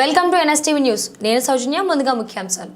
Welcome to NSTV news. నేను సౌజన్య. ముందుగా ముఖ్యాంశాలు.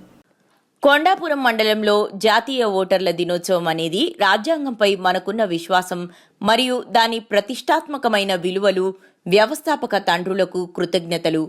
కొండాపురం మండలంలో జాతీయ ఓటర్ల దినోత్సవం అనేది రాజ్యాంగంపై మనకున్న విశ్వాసం మరియు దాని ప్రతిష్టాత్మకమైన విలువలు, వ్యవస్థాపక తండ్రులకు కృతజ్ఞతలు.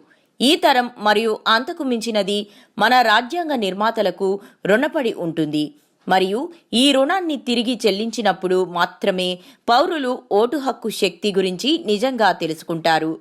ఈ తరం మరియు అంతకు మించినది మన రాజ్యాంగ నిర్మాతలకు రుణపడి ఉంటుంది మరియు ఈ రుణాన్ని తిరిగి చెల్లించినప్పుడు మాత్రమే పౌరులు ఓటు హక్కు శక్తి గురించి నిజంగా తెలుసుకుంటారు.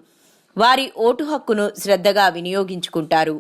వారి ఓటు హక్కును శ్రద్ధగా వినియోగించుకుంటారు.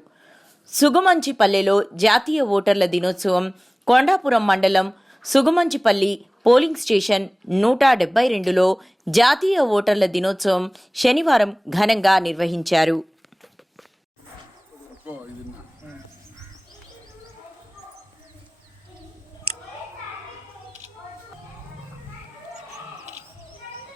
సుగుమంచిపల్లెలో జాతీయ ఓటర్ల దినోత్సవం కొండాపురం మండలం సుగుమంచిపల్లి పోలింగ్ స్టేషన్ 172లో జాతీయ ఓటర్ల దినోత్సవం శనివారం ఘనంగా నిర్వహించారు.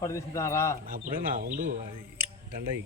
పడిస్తున్నారా అప్పుడేనా ఉండు అది దండయి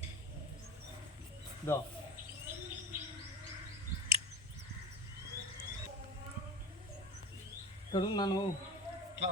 నన్ను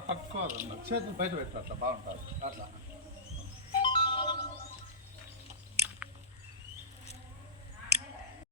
పట్టుకోవాలి, చేతులు బయట పెట్టు, అట్లా బాగుంటుంది. అట్లా